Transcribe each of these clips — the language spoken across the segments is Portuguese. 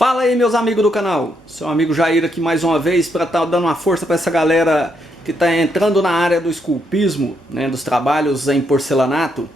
Fala aí, meus amigos do canal, seu amigo Jair aqui mais uma vez para estar dando uma força para essa galera que está entrando na área do esculpismo, né, dos trabalhos em porcelanato,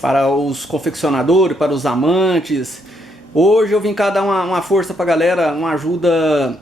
para os confeccionadores, para os amantes. Hoje eu vim cá dar uma força para a galera, uma ajuda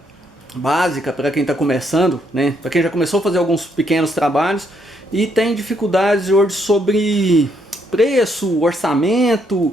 básica para quem está começando, né, para quem já começou a fazer alguns pequenos trabalhos e tem dificuldades hoje sobre preço, orçamento.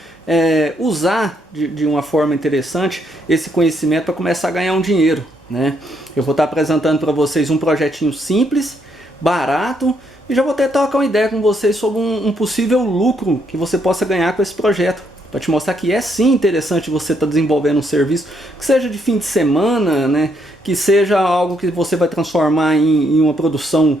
Usar de uma forma interessante esse conhecimento para começar a ganhar um dinheiro, né? Eu vou estar apresentando para vocês um projetinho simples, barato, e já vou até trocar uma ideia com vocês sobre um possível lucro que você possa ganhar com esse projeto, para te mostrar que é sim interessante você estar desenvolvendo um serviço, que seja de fim de semana, né? Que seja algo que você vai transformar em uma produção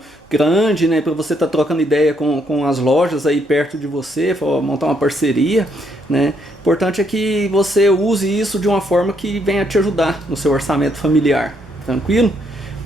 grande, né? Para você estar trocando ideia com as lojas aí perto de você, montar uma parceria, né? O importante é que você use isso de uma forma que venha te ajudar no seu orçamento familiar, tranquilo?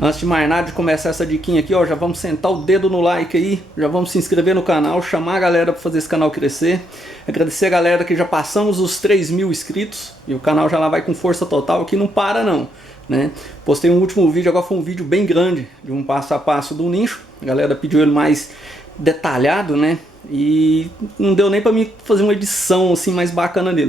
Antes de mais nada, de começar essa diquinha aqui, ó, já vamos sentar o dedo no like aí, já vamos se inscrever no canal, chamar a galera para fazer esse canal crescer. Agradecer a galera que já passamos os 3.000 inscritos e o canal já lá vai com força total, que não para não, né? Postei um último vídeo, agora foi um vídeo bem grande, de um passo a passo do nicho. A galera pediu ele mais detalhado, né? E não deu nem para mim fazer uma edição assim mais bacana dele,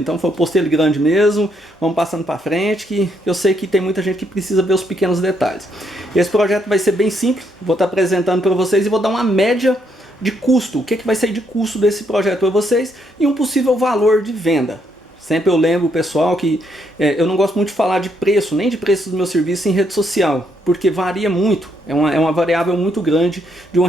então eu postei ele grande mesmo. Vamos passando para frente, que eu sei que tem muita gente que precisa ver os pequenos detalhes. Esse projeto vai ser bem simples, vou estar apresentando para vocês e vou dar uma média de custo, o que vai sair de custo desse projeto para vocês e um possível valor de venda. Sempre eu lembro o pessoal que eu não gosto muito de falar de preço, nem de preço do meu serviço em rede social, porque varia muito, é uma variável muito grande de uma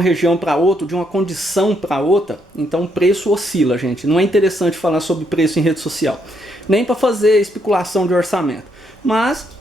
região para outra, de uma condição para outra, então o preço oscila, gente. Não é interessante falar sobre preço em rede social, nem para fazer especulação de orçamento, mas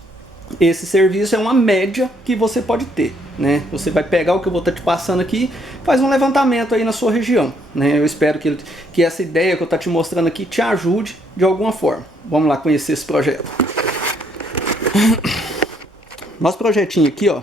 esse serviço é uma média que você pode ter, né? Você vai pegar o que eu vou estar te passando aqui, faz um levantamento aí na sua região, né? Eu espero que essa ideia que eu estou te mostrando aqui te ajude de alguma forma. Vamos lá conhecer esse projeto. Nosso projetinho aqui, ó,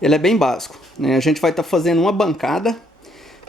ele é bem básico, né? A gente vai estar fazendo uma bancada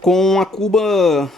com uma cuba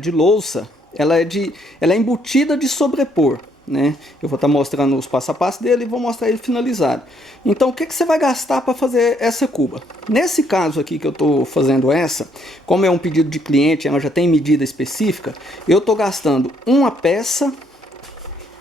de louça. Ela é embutida de sobrepor, né? Eu vou estar mostrando os passo a passo dele e vou mostrar ele finalizado. Então o que você vai gastar para fazer essa cuba? Nesse caso aqui que eu estou fazendo essa, como é um pedido de cliente, ela já tem medida específica, eu estou gastando uma peça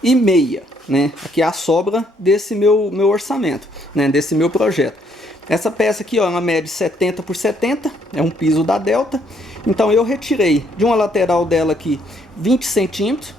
e meia, né? Aqui é a sobra desse meu orçamento, né? Desse meu projeto. Essa peça aqui, ó, ela mede 70 por 70, é um piso da Delta. Então eu retirei de uma lateral dela aqui 20 centímetros,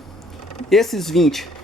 esses 20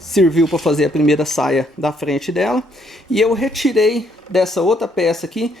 serviu para fazer a primeira saia da frente dela, e eu retirei dessa outra peça aqui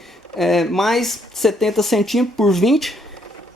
mais 70 centímetros por 20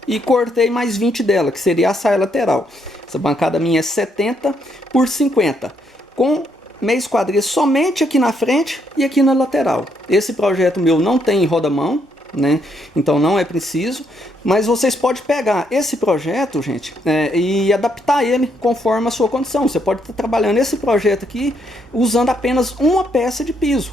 e cortei mais 20 dela, que seria a saia lateral. Essa bancada minha é 70 por 50, com meia esquadria somente aqui na frente e aqui na lateral. Esse projeto meu não tem roda-mão, né? Então não é preciso, mas vocês podem pegar esse projeto, gente, e adaptar ele conforme a sua condição. Você pode estar trabalhando esse projeto aqui usando apenas uma peça de piso,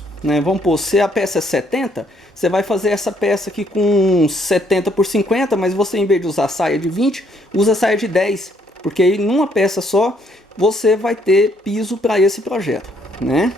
né? Vamos pôr, se a peça é 70, você vai fazer essa peça aqui com 70 por 50, mas você, em vez de usar saia de 20, usa saia de 10, porque aí numa peça só você vai ter piso para esse projeto, né?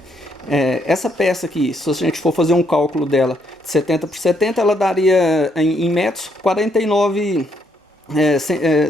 Essa peça aqui, se a gente for fazer um cálculo dela de 70 por 70, ela daria em metros 49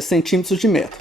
centímetros de metro.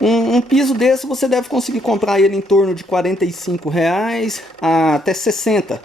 Um piso desse você deve conseguir comprar ele em torno de R$45 até 60,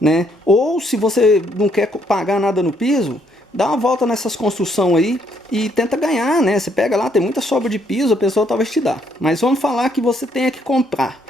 né? Ou se você não quer pagar nada no piso, dá uma volta nessas construções aí e tenta ganhar, né? Você pega lá, tem muita sobra de piso, a pessoa talvez te dá. Mas vamos falar que você tenha que comprar.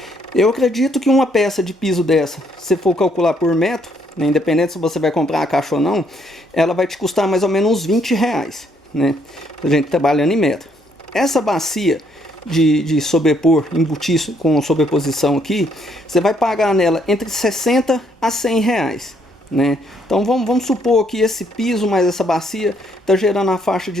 Eu acredito que uma peça de piso dessa, se for calcular por metro, né, independente se você vai comprar a caixa ou não, ela vai te custar mais ou menos uns R$20, né? A gente trabalhando em metro. Essa bacia de sobrepor, embutir com sobreposição aqui, você vai pagar nela entre 60 a R$100, né? Então vamos supor que esse piso mais essa bacia está gerando a faixa de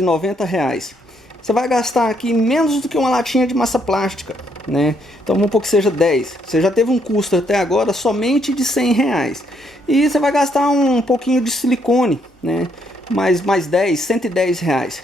R$90. Você vai gastar aqui menos do que uma latinha de massa plástica, né? Então vamos supor que seja 10. Você já teve um custo até agora somente de R$100. E você vai gastar um pouquinho de silicone, né? Mais 10, R$110.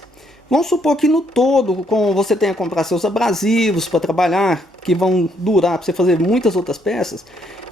Vamos supor que no todo, como você tenha que comprar seus abrasivos para trabalhar, que vão durar para você fazer muitas outras peças,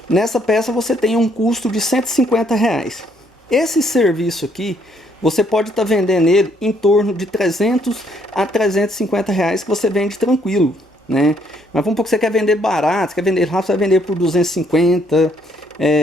nessa peça você tem um custo de R$150. Esse serviço aqui, você pode estar vendendo ele em torno de 300 a 350 reais, que você vende tranquilo, né? Mas vamos supor que você quer vender barato, quer vender rápido, você vai vender por 250,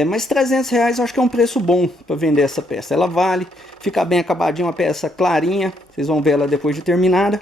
mas 300 reais eu acho que é um preço bom para vender essa peça. Ela vale, fica bem acabadinha, uma peça clarinha, vocês vão ver ela depois de terminada.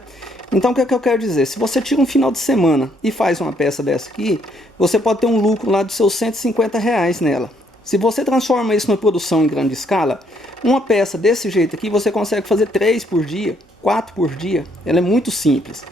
Então o que é que eu quero dizer? Se você tira um final de semana e faz uma peça dessa aqui, você pode ter um lucro lá dos seus 150 reais nela. Se você transforma isso numa produção em grande escala, uma peça desse jeito aqui você consegue fazer 3 por dia, 4 por dia. Ela é muito simples.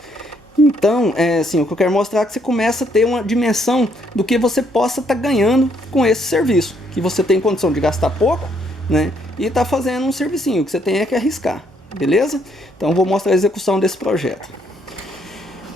Então, assim, o que eu quero mostrar é que você começa a ter uma dimensão do que você possa estar ganhando com esse serviço. Que você tem condição de gastar pouco, né? E está fazendo um servicinho, o que você tem é que arriscar, beleza? Então, vou mostrar a execução desse projeto.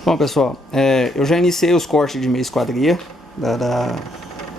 Bom, pessoal, eu já iniciei os cortes de meia esquadria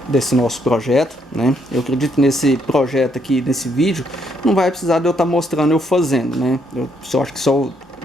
desse nosso projeto, né? Eu acredito que nesse projeto aqui, nesse vídeo, não vai precisar de eu estar mostrando eu fazendo, né? Eu só acho que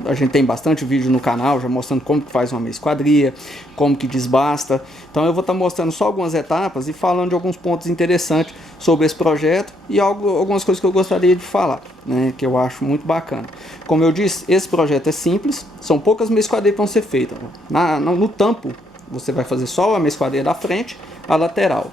a gente tem bastante vídeo no canal já mostrando como que faz uma meia esquadria, como que desbasta. Então eu vou estar mostrando só algumas etapas e falando de alguns pontos interessantes sobre esse projeto e algumas coisas que eu gostaria de falar, né? Que eu acho muito bacana. Como eu disse, esse projeto é simples, são poucas meias esquadrias que vão ser feitas. No tampo, você vai fazer só a meia esquadria da frente, a lateral.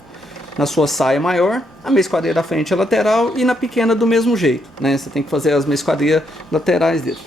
Na sua saia maior, a meia esquadria da frente, a lateral, e na pequena do mesmo jeito, né? Você tem que fazer as meia esquadrias laterais dele.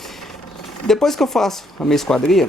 Depois que eu faço a meia esquadria,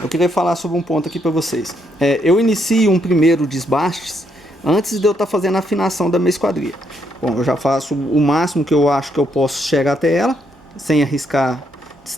eu queria falar sobre um ponto aqui para vocês. Eu inicio um primeiro desbastes antes de eu estar fazendo a afinação da meia esquadria. Bom, eu já faço o máximo que eu acho que eu posso chegar até ela, sem arriscar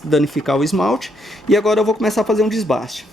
danificar o esmalte. E agora eu vou começar a fazer um desbaste.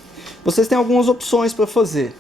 Vocês têm algumas opções para fazer.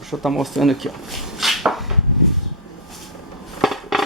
Deixa eu estar mostrando aqui, ó.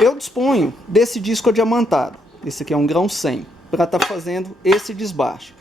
Eu disponho desse disco adiamantado. Esse aqui é um grão 100, para estar fazendo esse desbaste.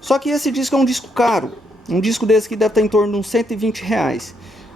Só que esse disco é um disco caro. Um disco desse que deve estar em torno de uns 120 reais.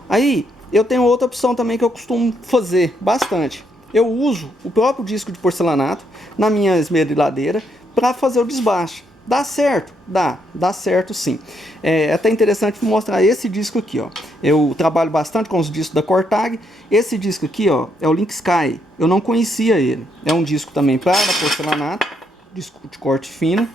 Aí eu tenho outra opção também que eu costumo fazer bastante. Eu uso o próprio disco de porcelanato na minha esmeriladeira para fazer o desbaste. Dá certo? Dá certo sim. É até interessante mostrar esse disco aqui, ó. Eu trabalho bastante com os discos da Cortag. Esse disco aqui, ó, é o Link Sky. Eu não conhecia ele. É um disco também para porcelanato, disco de corte fino,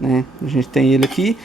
né? A gente tem ele aqui.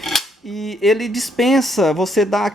E ele dispensa você dar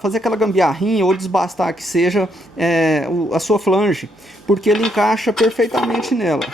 fazer aquela gambiarrinha ou desbastar que seja a sua flange, porque ele encaixa perfeitamente nela.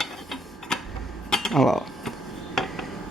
Olha lá, ó.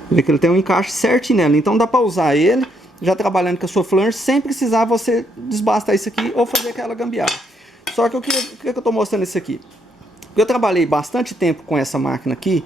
Vê que ele tem um encaixe certinho nela, então dá para usar ele já trabalhando com a sua flange sem precisar você desbastar isso aqui ou fazer aquela gambiarra. Só que por que eu estou mostrando isso aqui? Porque eu trabalhei bastante tempo com essa máquina aqui,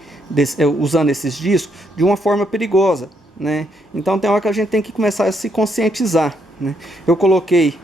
usando esses discos de uma forma perigosa, né? Então tem hora que a gente tem que começar a se conscientizar, né? Eu coloquei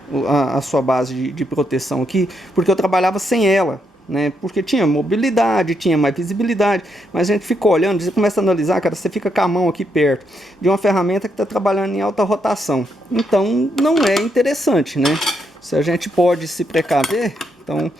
a sua base de proteção aqui porque eu trabalhava sem ela, né? Porque tinha mobilidade, tinha mais visibilidade, mas a gente fica olhando, você começa a analisar, cara, você fica com a mão aqui perto de uma ferramenta que está trabalhando em alta rotação, então não é interessante, né? Se a gente pode se precaver, então,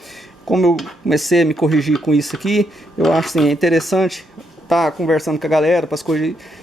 como eu comecei a me corrigir com isso aqui, eu acho assim, é interessante estar conversando com a galera para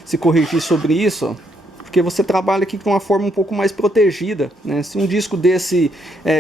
se corrigir sobre isso, ó. Porque você trabalha aqui de uma forma um pouco mais protegida, né? Se um disco desse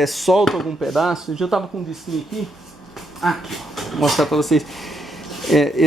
solta algum pedaço, eu estava com um disquinho aqui, vou mostrar para vocês.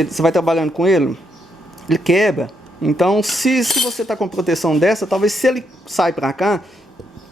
Você vai trabalhando com ele, ele quebra. Então, se você está com proteção dessa, talvez se ele sai para cá,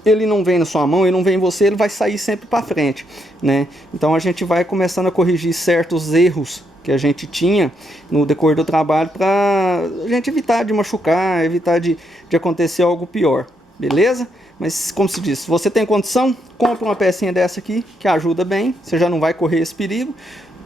ele não vem na sua mão, ele não vem em você, ele vai sair sempre para frente, né? Então a gente vai começando a corrigir certos erros que a gente tinha no decorrer do trabalho para a gente evitar de machucar, evitar de acontecer algo pior, beleza? Mas como se diz, se você tem condição, compra uma pecinha dessa aqui que ajuda bem, você já não vai correr esse perigo.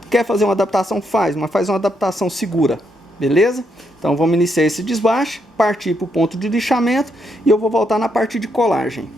Quer fazer uma adaptação? Faz, mas faz uma adaptação segura, beleza? Então vamos iniciar esse desbaste, partir para o ponto de lixamento e eu vou voltar na parte de colagem.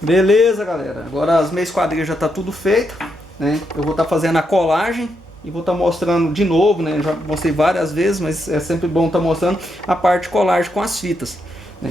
Beleza, galera, agora as meias esquadrias já está tudo feito, né? Eu vou estar fazendo a colagem e vou estar mostrando de novo, né? Já mostrei várias vezes, mas é sempre bom estar mostrando a parte de colagem com as fitas.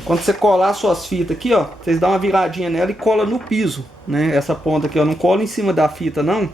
Quando você colar suas fitas aqui, ó, vocês dão uma viradinha nela e cola no piso, né? Essa ponta aqui, ó, não cola em cima da fita não,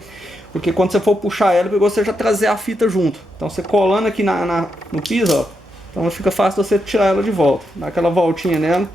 porque quando você for puxar ela, você já trazer a fita junto. Então você colando aqui no piso, ó, então fica fácil você tirar ela de volta, dar aquela voltinha nela,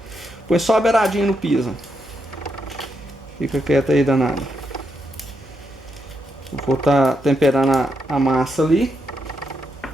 Põe só a beiradinha no piso. Fica quieto aí, danado. Vou estar temperando a massa ali.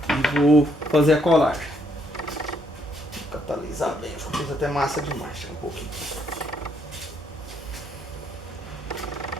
E vou fazer a colagem. Vou catalisar bem, eu fiz até massa demais, um pouquinho.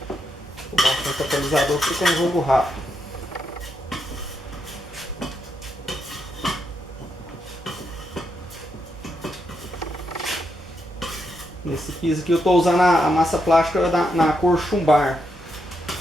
Vou baixar o catalisador, fica um jogo rápido. Nesse piso aqui eu estou usando a massa plástica na cor chumbar,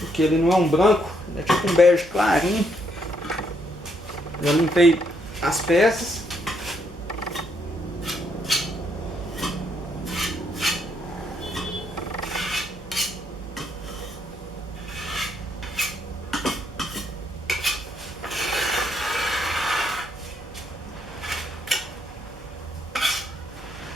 porque ele não é um branco, ele é tipo um bege clarinho. Já limpei as peças.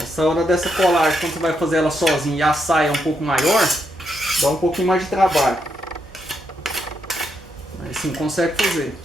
Essa hora dessa colagem, quando você vai fazer ela sozinho e a saia é um pouco maior, dá um pouquinho mais de trabalho. Mas sim, consegue fazer.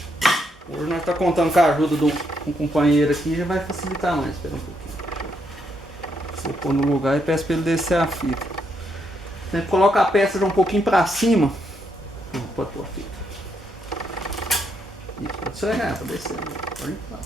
Hoje nós estamos contando com a ajuda de um companheiro aqui, já vai facilitar mais. Espera um pouquinho. Você pôr no lugar e peço para ele descer a fita. Sempre coloca a peça já um pouquinho para cima. Pode pôr a fita. Isso, pode ser para descer. Pode entrar.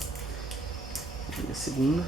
E a segunda.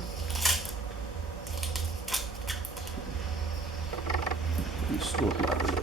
Isso do outro lado ali.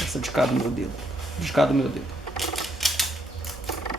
Essa de cada meu dedo. De cada meu dedo.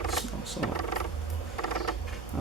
Isso, não, só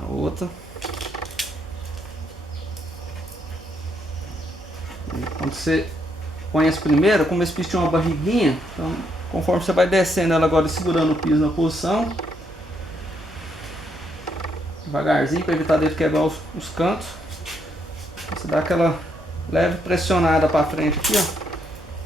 a outra. E quando você põe essa primeira, como esse piso tinha uma barriguinha, então conforme você vai descendo ela agora segurando o piso na posição, devagarzinho para evitar dele quebrar os cantos, você dá aquela leve pressionada para frente aqui, ó,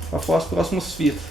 para pôr as próximas fitas.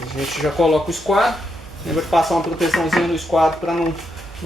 A gente já coloca o esquadro. Lembra de passar uma proteçãozinha no esquadro para não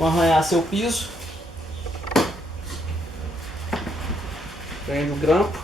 arranhar seu piso. Prende o grampo.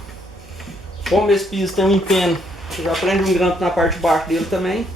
Como esse piso tem um empeno, você já prende um grampo na parte de baixo dele também,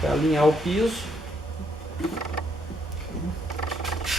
para alinhar o piso.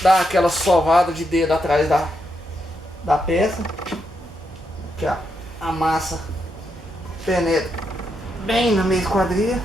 Dá aquela sovada de dedo atrás da peça, que a massa penetra bem na minha esquadria.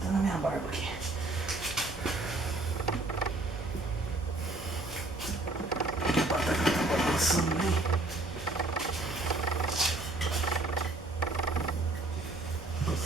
Tá na minha barba aqui.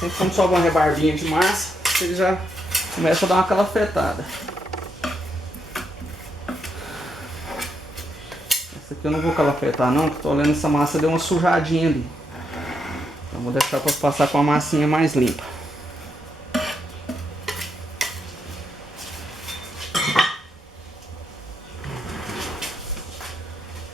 Sempre quando sobra uma rebarbinha de massa, ele já começa a dar uma calafetada. Essa aqui eu não vou calafetar não, porque tô olhando essa massa deu uma sujadinha ali. Então vou deixar para passar com a massinha mais limpa.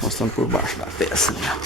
Mostrando por baixo da peça, né?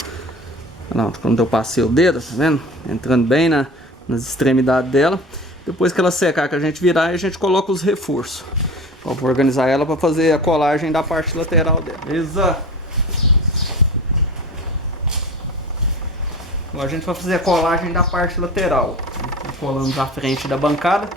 Não, quando eu passei o dedo, tá vendo? Entrando bem nas extremidades dela. Depois que ela secar, que a gente virar, a gente coloca os reforços. Ó, vou organizar ela para fazer a colagem da parte lateral dela. Beleza? Agora a gente vai fazer a colagem da parte lateral. Colamos a frente da bancada.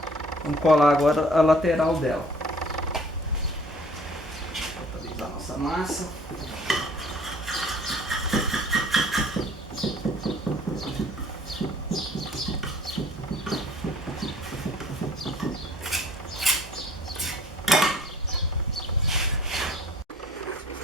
Vamos colar agora a lateral dela. Vou atualizar a nossa massa.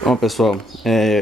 Bom, pessoal,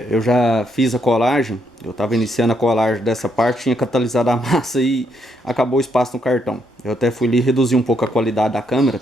eu já fiz a colagem. Eu estava iniciando a colagem dessa parte, tinha catalisado a massa e acabou o espaço no cartão. Eu até fui ali reduzir um pouco a qualidade da câmera.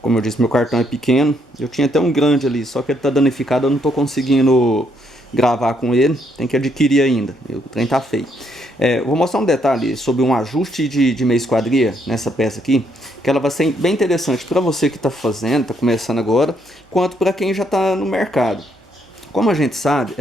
Como eu disse, meu cartão é pequeno. Eu tinha até um grande ali, só que ele está danificado, eu não estou conseguindo gravar com ele, tem que adquirir ainda, o trem tá feio. Eu vou mostrar um detalhe sobre um ajuste de meia esquadria nessa peça aqui, que ela vai ser bem interessante para você que está fazendo, está começando agora, quanto para quem já está no mercado. Como a gente sabe,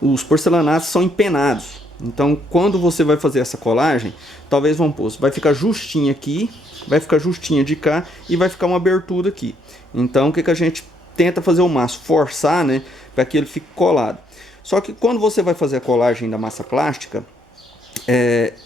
os porcelanatos são empenados, então quando você vai fazer essa colagem, talvez vamos pôr, vai ficar justinho aqui, vai ficar justinho de cá e vai ficar uma abertura aqui. Então o que a gente tenta fazer o máximo? Forçar, né, para que ele fique colado. Só que quando você vai fazer a colagem da massa plástica,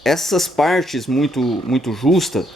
essas partes muito justas,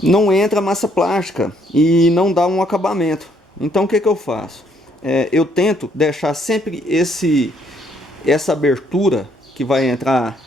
não entra massa plástica e não dá um acabamento. Então o que eu faço? Eu tento deixar sempre essa abertura que vai entrar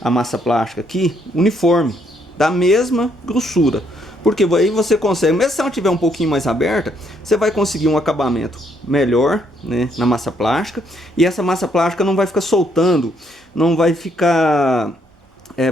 a massa plástica aqui uniforme, da mesma grossura, porque aí você consegue, mesmo se ela tiver um pouquinho mais aberta, você vai conseguir um acabamento melhor, né, na massa plástica, e essa massa plástica não vai ficar soltando, não vai ficar,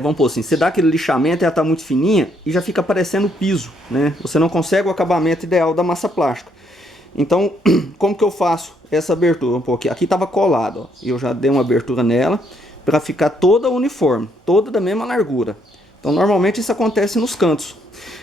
vamos pôr assim, você dá aquele lixamento e ela está muito fininha e já fica parecendo piso, né? Você não consegue o acabamento ideal da massa plástica. Então, como que eu faço essa abertura? Um pouquinho. Aqui estava colado, ó. Eu já dei uma abertura nela para ficar toda uniforme, toda da mesma largura. Então, normalmente isso acontece nos cantos.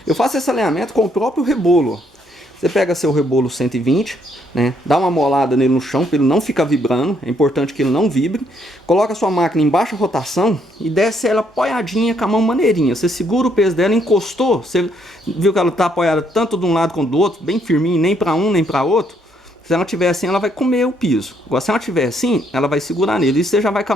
Eu faço esse alinhamento com o próprio rebolo, ó. Você pega seu rebolo 120, né, dá uma molada nele no chão para ele não ficar vibrando, é importante que ele não vibre. Coloca a sua máquina em baixa rotação e desce ela apoiadinha com a mão maneirinha. Você segura o peso dela, encostou, você viu que ela está apoiada tanto de um lado quanto do outro, bem firminho, nem para um nem para outro. Se ela estiver assim, ela vai comer o piso. Agora, se ela estiver assim, ela vai segurar nele. E você já vai com a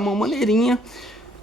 mão maneirinha,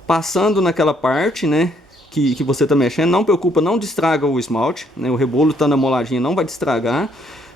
passando naquela parte, né, que você está mexendo. Não preocupa, não destraga o esmalte, né? O rebolo estando amoladinho não vai destragar.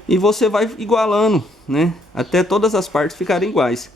E você vai igualando, né, até todas as partes ficarem iguais.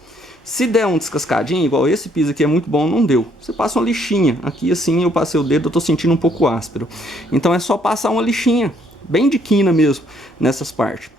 Se der um descascadinho, igual esse piso aqui é muito bom, não deu. Você passa uma lixinha. Aqui assim eu passei o dedo, eu estou sentindo um pouco áspero. Então é só passar uma lixinha, bem de quina mesmo, nessas partes.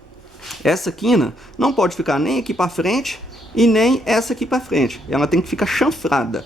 Essa quina não pode ficar nem aqui para frente e nem essa aqui para frente. Ela tem que ficar chanfrada,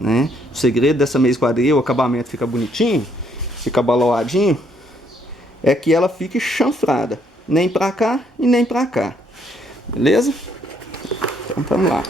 né? O segredo dessa meia esquadria, o acabamento fica bonitinho, fica baloadinho, é que ela fique chanfrada, nem para cá e nem para cá, beleza? Então vamos lá,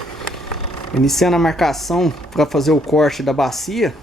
iniciando a marcação para fazer o corte da bacia,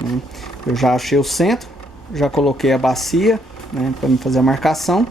né? Eu já achei o centro, já coloquei a bacia, né, para me fazer a marcação,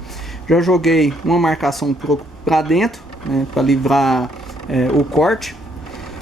já joguei uma marcação para dentro, né, para livrar o corte.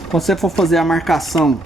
Quando você for fazer a marcação,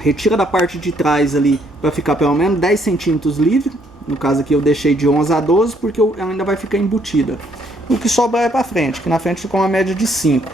retira da parte de trás ali para ficar pelo menos 10 centímetros livre. No caso aqui eu deixei de 11 a 12 porque ela ainda vai ficar embutida. O que sobra é para frente, que na frente ficou uma média de 5.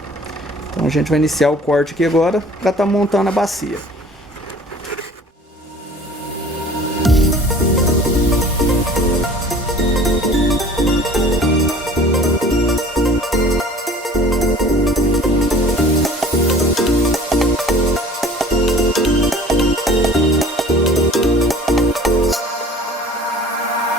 Então a gente vai iniciar o corte aqui agora para estar montando a bacia.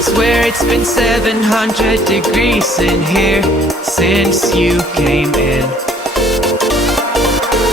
Swear it's been 700 degrees in here since you came in.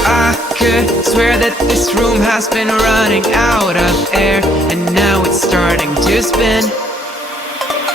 I could swear that this room has been running out of air, and now it's starting to spin.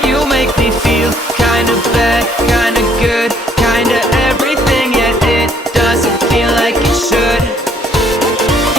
You make me feel kinda bad, kinda good, kinda everything, yet it doesn't feel like it should.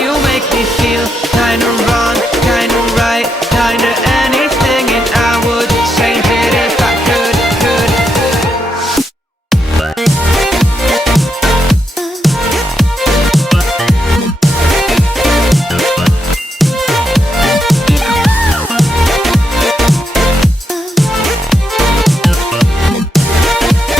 You make me feel kinda wrong, kinda right, kinda anything, and I would change it if I could.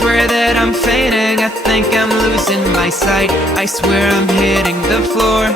Swear that I'm fainting, I think I'm losing my sight, I swear I'm hitting the floor.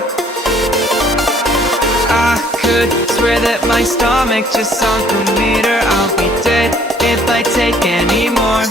I could swear that my stomach just sunk a meter, I'll be dead if I take any more.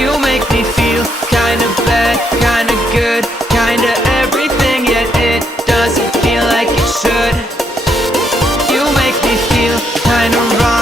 You make me feel kinda bad, kinda good, kinda everything, yet it doesn't feel like it should. You make me feel kinda wrong,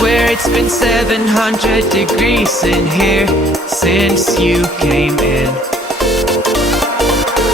swear it's been 700 degrees in here since you came in.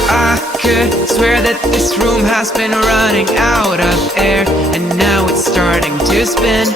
I could swear that this room has been running out of air, and now it's starting to spin.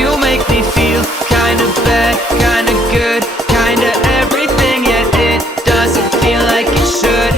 You make me feel kinda bad, kinda good, kinda everything, yet it doesn't feel like it should.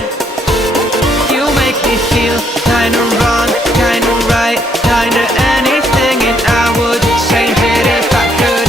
You make me feel kinda wrong, kinda right, kinda anything, and I would change it if I could.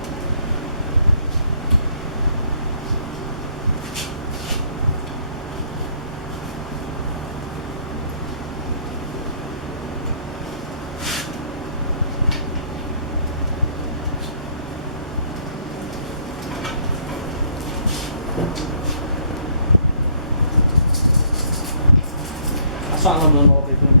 passar lá manual aí pra mim.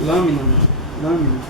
Lâmina, mano. Lâmina.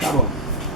Tá bom.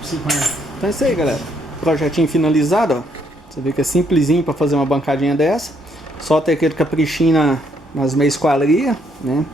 50. Então é isso aí, galera. Projetinho finalizado, ó. Você vê que é simplesinho para fazer uma bancadinha dessa. Só ter aquele caprichinho nas meia esquadria, né?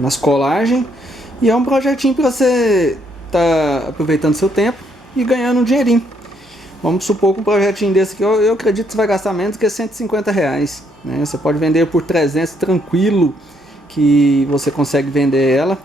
Nas colagens. E é um projetinho para você tá aproveitando seu tempo e ganhando um dinheirinho. Vamos supor que um projetinho desse aqui, eu acredito que você vai gastar menos que R$150, né? Você pode vender por 300 tranquilo, que você consegue vender ela,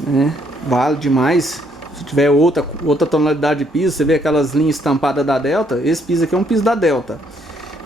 né? Vale demais. Se tiver outra tonalidade de piso, você vê aquelas linhas estampadas da Delta. Esse piso aqui é um piso da Delta.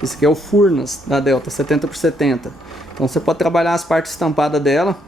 Esse aqui é o Furnas da Delta, 70x70. Então você pode trabalhar as partes estampadas dela,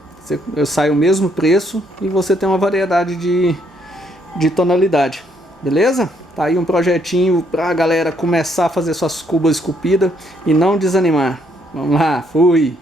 sai o mesmo preço e você tem uma variedade de tonalidade. Beleza? Tá aí um projetinho pra galera começar a fazer suas cubas esculpidas e não desanimar. Vamos lá, fui!